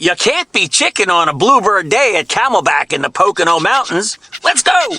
You can't be chicken on a bluebird day at Camelback in the Pocono Mountains. Let's go!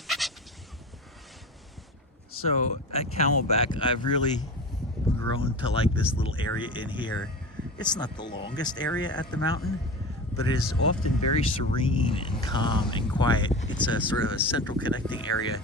So at Camelback, I've really grown to like this little area in here. It's not the longest area at the mountain, but it is often very serene and calm and quiet. It's a sort of a central connecting area,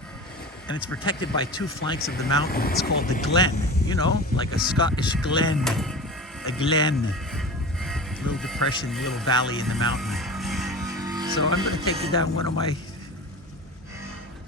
and it's protected by two flanks of the mountain. It's called the Glen, you know, like a Scottish glen, a glen. Little depression, little valley in the mountain. So I'm going to take you down one of my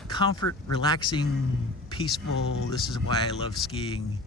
comfort, relaxing, peaceful, this is why I love skiing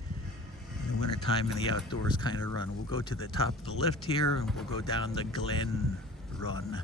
in the wintertime in the outdoors kind of run. We'll go to the top of the lift here and we'll go down the Glen run.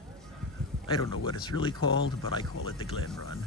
I don't know what it's really called, but I call it the Glen run.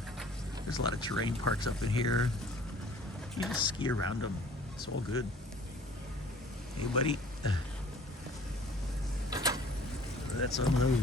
There's a lot of terrain parks up in here. You just ski around them. It's all good. Hey buddy. Let's unload.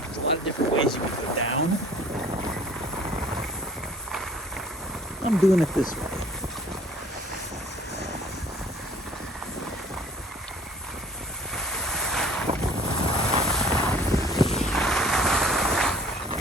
There's a lot of different ways you can go down. I'm doing it this way.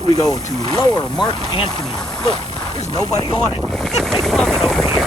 We go to Lower Mark Anthony. Look, there's nobody on it. I love it over here.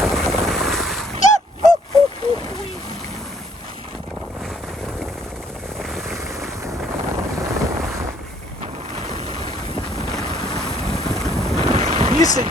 Music.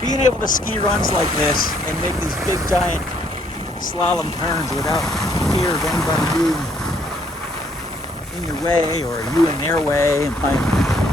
Being able to ski runs like this and make these big giant slalom turns without fear of anybody being in your way or you in their way, and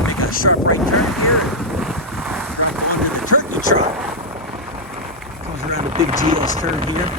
make a sharp right turn here and drop onto the turkey trot. Comes around a big GS turn here.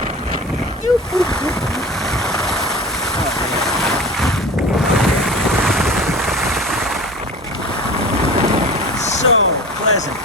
So pleasant.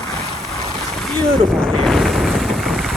Beautiful here.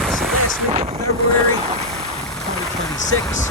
It's the last week of February 2026.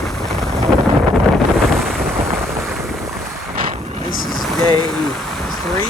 This is day 3.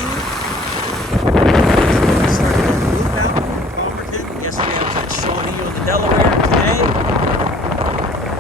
We started at Blue Mountain, Palmerton. Yesterday I was at Shawnee on the Delaware. Today,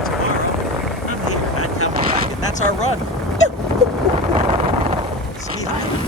tomorrow, I'm here at Camelback, and that's our run. Ski Highland.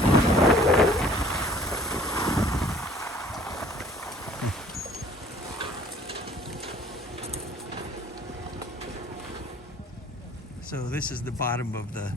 So this is the bottom of the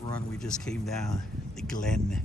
run we just came down, the Glen.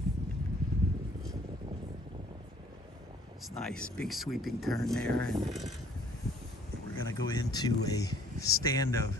It's nice, big sweeping turn there, and we're gonna go into a stand of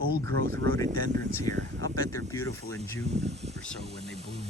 old growth rhododendrons here. I'll bet they're beautiful in June or so when they bloom.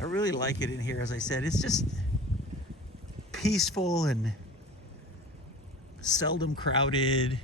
I really like it in here, as I said. It's just peaceful and seldom crowded,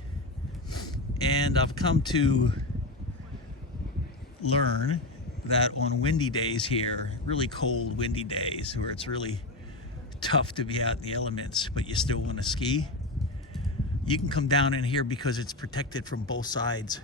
and I've come to learn that on windy days here, really cold windy days where it's really tough to be out in the elements but you still want to ski, you can come down in here because it's protected from both sides,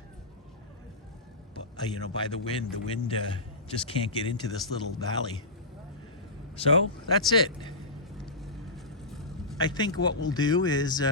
you know, by the wind. The wind just can't get into this little valley. So that's it. I think what we'll do is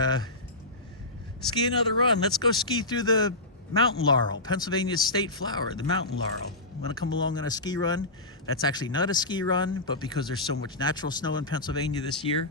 ski another run. Let's go ski through the mountain laurel, Pennsylvania's state flower, the mountain laurel. I'm gonna come along on a ski run. That's actually not a ski run, but because there's so much natural snow in Pennsylvania this year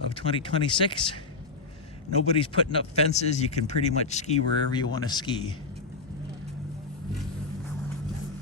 of 2026, nobody's putting up fences. You can pretty much ski wherever you want to ski,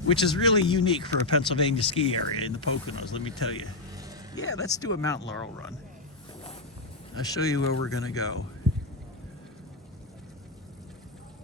which is really unique for a Pennsylvania ski area in the Poconos, let me tell you. Yeah, let's do a mountain laurel run. I'll show you where we're gonna go.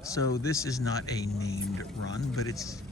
So this is not a named run, but it's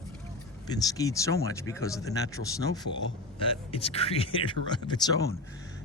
been skied so much because of the natural snowfall that it's created a run of its own.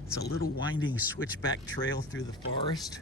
It's a little winding switchback trail through the forest,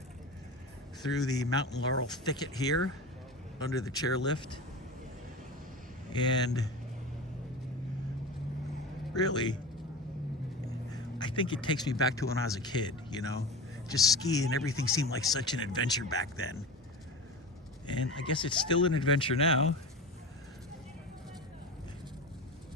through the mountain laurel thicket here, under the chairlift. And really, I think it takes me back to when I was a kid, you know? just skiing, everything seemed like such an adventure back then. And I guess it's still an adventure now.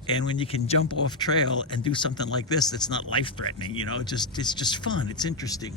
And when you can jump off trail and do something like this that's not life-threatening, you know, it's just fun, it's interesting.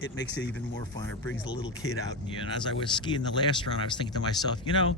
It makes it even more fun. It brings the little kid out in you. And as I was skiing the last run, I was thinking to myself, you know,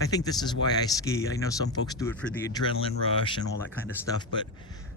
I think this is why I ski. I know some folks do it for the adrenaline rush and all that kind of stuff, but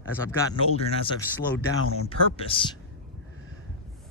as I've gotten older and as I've slowed down on purpose,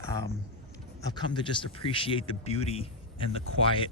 I've come to just appreciate the beauty and the quiet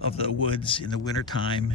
of the woods in the wintertime.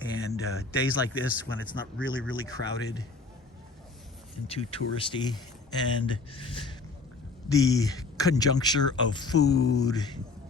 And days like this when it's not really, really crowded and too touristy. And the conjuncture of food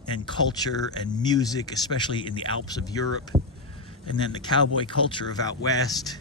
and culture and music, especially in the Alps of Europe, and then the cowboy culture of out west.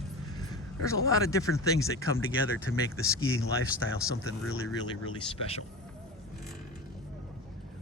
There's a lot of different things that come together to make the skiing lifestyle something really, really, really special.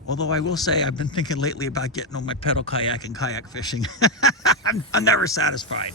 Although I will say I've been thinking lately about getting on my pedal kayak and kayak fishing. I'm never satisfied.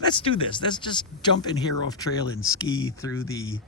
Let's do this. Let's just jump in here off trail and ski through the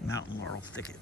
mountain laurel thicket.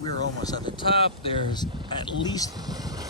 We're almost at the top. There's at least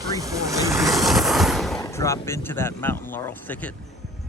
3-4 ways to drop into that mountain laurel thicket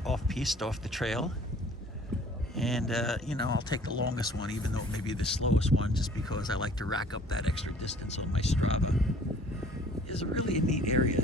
off-piste, off the trail. And, you know, I'll take the longest one, even though it may be the slowest one, just because I like to rack up that extra distance on my Strava. It's really a neat area.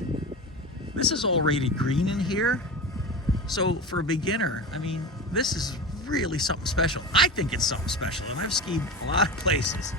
This is all rated green in here. So for a beginner, I mean, this is really something special. I think it's something special, and I've skied a lot of places.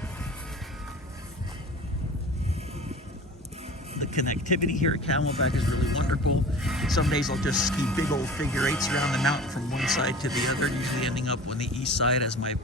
The connectivity here at Camelback is really wonderful. Some days I'll just ski big old figure eights around the mountain from one side to the other, usually ending up on the east side as my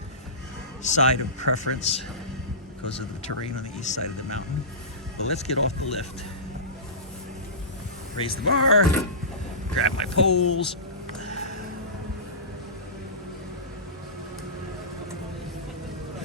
side of preference because of the terrain on the east side of the mountain. But let's get off the lift. Raise the bar, grab my poles.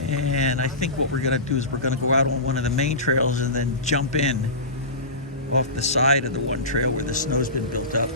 And I think what we're gonna do is we're gonna go out on one of the main trails and then jump in off the side of the one trail where the snow's been built up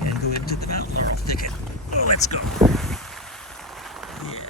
and go into the mountain laurel thicket. Oh, let's go. Yeah.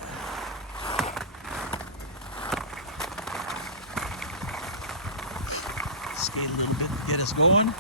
Skate a little bit to get us going.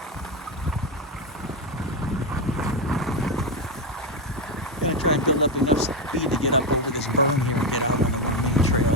I'm gonna try and build up enough speed to get up over this berm here and get out on the main trail.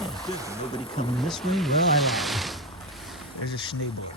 Oh, good. Nobody coming this way? Well, I don't know. There's a schneeboard.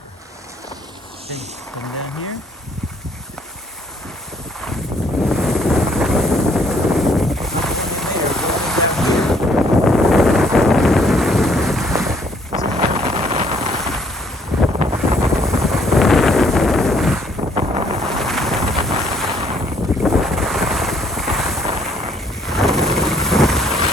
Hey, come down here.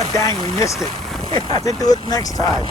Oh, dang, we missed it. We have to do it next time.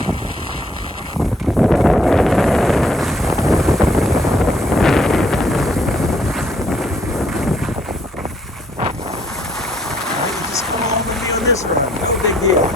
Just come along with me on this run. No big deal.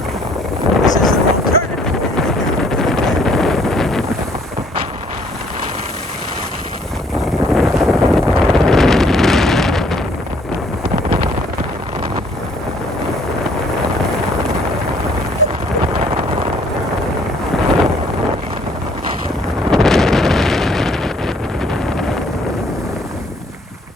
This is an alternative.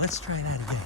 Let's try that again.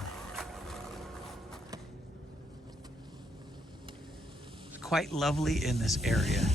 It's quite lovely in this area.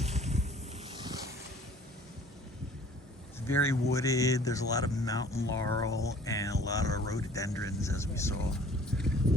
It's very wooded. There's a lot of mountain laurel and a lot of rhododendrons, as we saw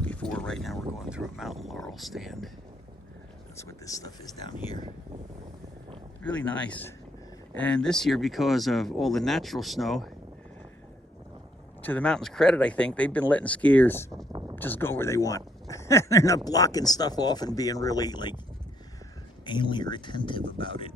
before. Right now we're going through a mountain laurel stand. That's what this stuff is down here. Really nice. And this year, because of all the natural snow, to the mountain's credit, I think, they've been letting skiers just go where they want. They're not blocking stuff off and being really, like, anally retentive about it.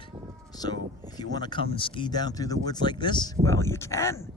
So if you want to come and ski down through the woods like this, well, you can.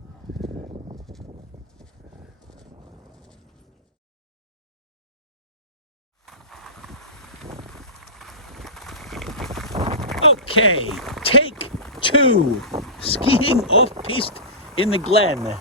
Okay, take 2. Skiing off-piste in the Glen.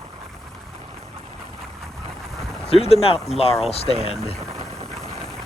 Through the mountain laurel stand.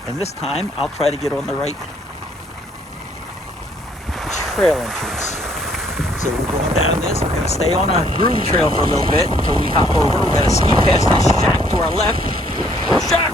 And this time, I'll try to get on the right trail entrance. So we're going down this. We're going to stay on a groom trail for a little bit until we hop over. We're going to ski past this shack to our left. Shack!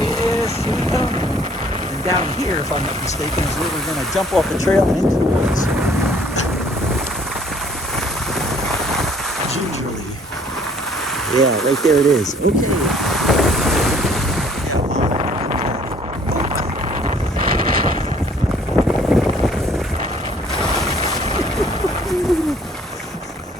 Yes, here we go. And down here, if I'm not mistaken, is where we're going to jump off the trail and into the woods. Gingerly. Yeah, right there it is. Okay.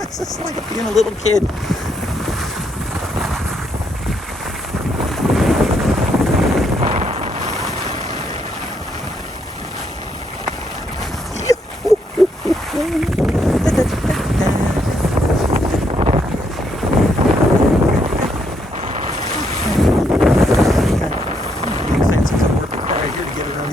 It's just like being a little kid.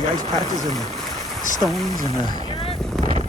Ice patches and the stones and the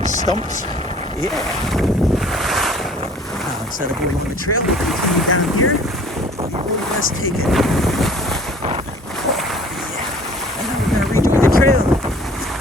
stumps. Yeah. Now, instead of going on the trail, we'll continue down here. Let's take it. Yeah. And now we're going to rejoin the trail.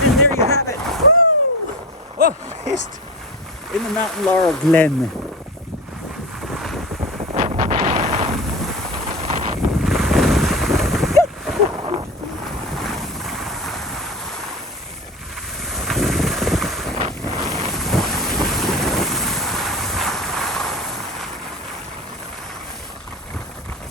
And there you have it. Woo! Oh, pissed in the mountain laurel Glen.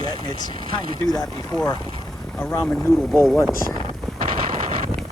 Yet, and it's time to do that before a ramen noodle bowl lunch.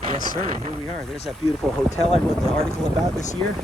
Yes, sir. Here we are. There's that beautiful hotel I wrote the article about this year.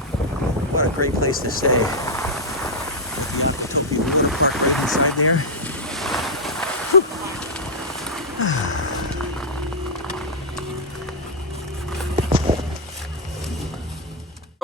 What a great place to stay. With the Utopia Water Park right inside there.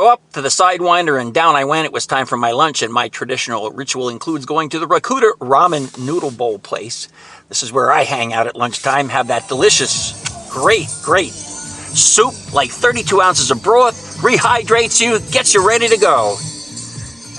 Up to the Sidewinder and down I went. It was time for my lunch, and my traditional ritual includes going to the Rakuta Ramen Noodle Bowl place. This is where I hang out at lunchtime, have that delicious, great soup, like 32 ounces of broth, rehydrates you, gets you ready to go.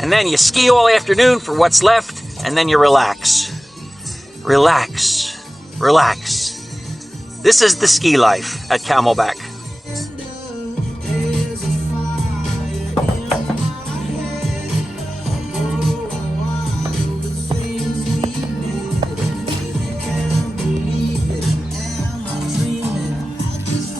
And then you ski all afternoon for what's left, and then you relax. Relax. Relax. This is the ski life at Camelback.